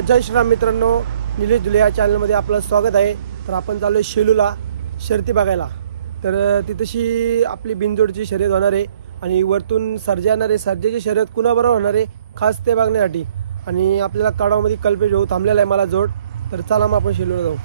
जय श्रीराम मित्रांनो, निलेश धुले या चॅनलमध्ये आपलं स्वागत आहे। तर आपण चालू आहे शेलूला शर्ती बघायला। तर तिथशी आपली बिनजोडची शर्यत होणार आहे आणि वरतून सर्जा येणार आहे। सर्जाची शर्यत कुणाबरोबर होणार आहे खास ते बघण्यासाठी। आणि आपल्याला कडावमध्ये कल्पेश भाऊ थांबलेला आहे मला जोड। तर चला मग आपण शेलूला जाऊ।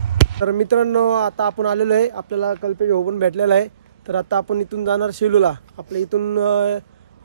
तर मित्रांनो आता आपण आलेलो आहे, आपल्याला कल्पेश भाऊ पण भेटलेला आहे। तर आता आपण इथून जाणार शेलूला। आपल्या इथून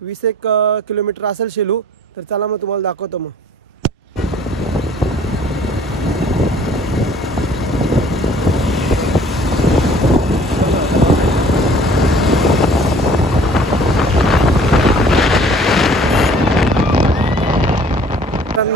20 किलोमीटर असेल शेलू। तर चला मग तुम्हाला दाखवतो। मग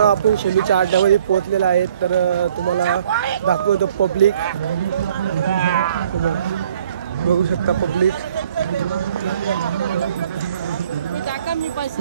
आपण शेलूच्या अड्ड्यामध्ये पोहोचलेला आहे। तर तुम्हाला दाखवतो पब्लिक, बघू शकता पब्लिक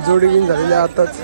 जोडी घेऊन झालेली आताच।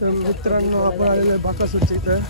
तर मित्रांनो आपण आलेलो आहे बाकासूरच्या इथं।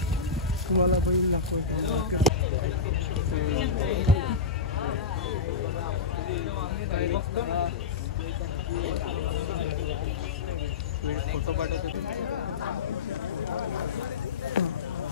तुम्हाला बैल दाखवतो।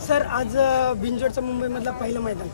सर आज बिनजोडचं मुंबईमधला पहिलं मैदान।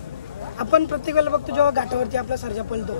आपण प्रत्येक वेळेला बघतो जेव्हा घाटावरती आपला सर्जा पळतो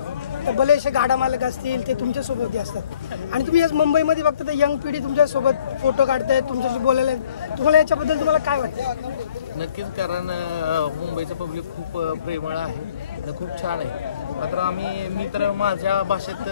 तर भले असे गाडा मालक असतील ते तुमच्यासोबत असतात आणि तुम्ही आज मुंबईमध्ये बघता तर यंग पिढी तुमच्यासोबत फोटो काढतायत, तुमच्याशी बोलायला। तुम्हाला याच्याबद्दल तुम्हाला काय वाटतं? नक्कीच, कारण मुंबईचं पब्लिक खूप प्रेमळ आहे आणि खूप छान आहे। मात्र मी तर माझ्या भाषेत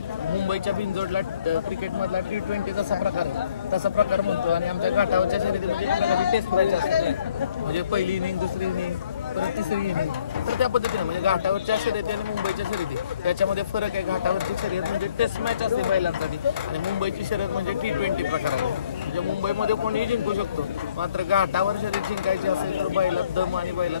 मुंबईच्या बिनजोडला क्रिकेटमधला T20 जसा प्रकार आहे तसा प्रकार म्हणतो। आणि आमच्या घाटावरच्या शर्यतीमध्ये टेस्ट मॅच असते, म्हणजे पहिली इनिंग, दुसरी इनिंग, परत तिसरी इनिंग। तर त्या पद्धतीने म्हणजे घाटावरच्या शर्यती आणि मुंबईच्या शर्यती त्याच्यामध्ये फरक आहे। घाटावरची शर्यत म्हणजे टेस्ट मॅच असते बैलांसाठी आणि मुंबईची शर्यत म्हणजे T20 प्रकार आहे। म्हणजे मुंबईमध्ये कोणीही जिंकू शकतो, मात्र घाटावर शर्यत जिंकायची असेल तर बैलात दम आणि बैलात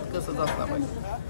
कसंच असला पाहिजे।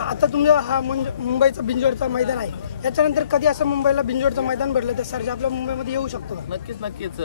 आता तुमचा हा मुंबईचा बिनजोडचा मैदान आहे, याच्यानंतर कधी असं मुंबईला बिनजोडचं मैदान भरलं तर सर्जा आपल्या मुंबईमध्ये येऊ शकतो? नक्कीच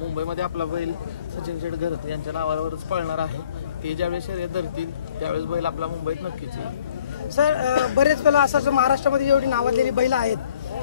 मुंबईमध्ये आपला बैल सचिन शेठ घरत यांच्या नावावरच पळणार आहे। ते ज्यावेळेस शर्यत धरतील त्यावेळेस बैल आपला मुंबईत नक्कीच येईल। सर बरेच वेळा असं महाराष्ट्रामध्ये जेवढी नावाजलेली बैल आहेत,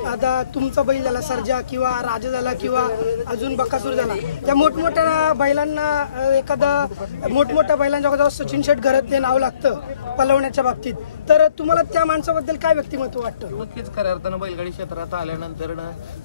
आता तुमचा बैल झाला सर्जा किंवा राजा झाला किंवा अजून बकासूर झाला, त्या मोठमोठ्या बैलांना एखादा मोठमोठ्या बैलांच्या जेव्हा सचिन शेठ घरत ते नाव लागतं पलवण्याच्या बाबतीत, तर तुम्हाला त्या माणसाबद्दल काय व्यक्तिमत्व वाटतं? नक्कीच खऱ्या अर्थानं बैलगाडी क्षेत्रात आल्यानंतर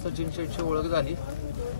सचिन शेठची ओळख झाली,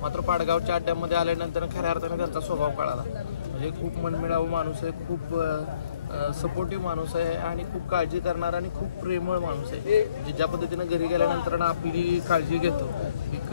मात्र पाडगावच्या अड्ड्यामध्ये आल्यानंतर खऱ्या अर्थानं त्यांचा स्वभाव कळाला। म्हणजे खूप मनमिळावू माणूस आहे, खूप सपोर्टिव्ह माणूस आहे आणि खूप काळजी करणारा आणि खूप प्रेमळ माणूस आहे। म्हणजे ज्या पद्धतीनं घरी गेल्यानंतर आपली काळजी घेतो, एक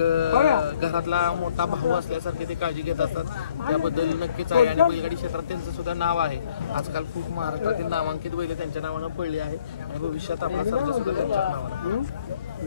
घरातला मोठा भाऊ असल्यासारखे ते काळजी घेत असतात, त्याबद्दल नक्कीच आहे। आणि बैलगाडी क्षेत्रात त्यांचं सुद्धा नाव आहे। आजकाल खूप महाराष्ट्रातील नामांकित बैल त्यांच्या नावानं पडली आहे आणि भविष्यात आपला सर्जा सुद्धा त्यांच्या नावानं।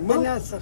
धन्यवाद सर।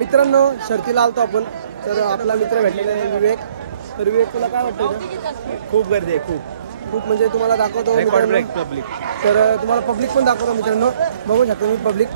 मित्रांनो शर्तीला आलतो आपण, तर आपला मित्र भेटलेला आहे विवेक. तर विवेक तुला काय वाटतं इथं? खूप गर्दी आहे, खूप खूप म्हणजे तुम्हाला दाखवतो रेकॉर्ड मित्रांनो. Break public. तर तुम्हाला पब्लिक पण दाखवतो मित्रांनो, बघू शकतो मी पब्लिक.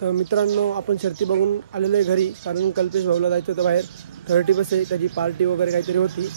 तर मित्रांनो आपण शर्ती बघून आलेलो आहे घरी, कारण कल्पेश भाऊला जायचं होतं बाहेर. 30 बस आहे, त्याची पार्टी वगैरे काहीतरी होती.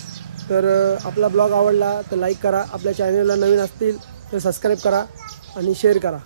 तर आपला ब्लॉग आवडला तर लाईक करा, आपल्या चॅनलला नवीन असतील तर सबस्क्राईब करा आणि शेअर करा.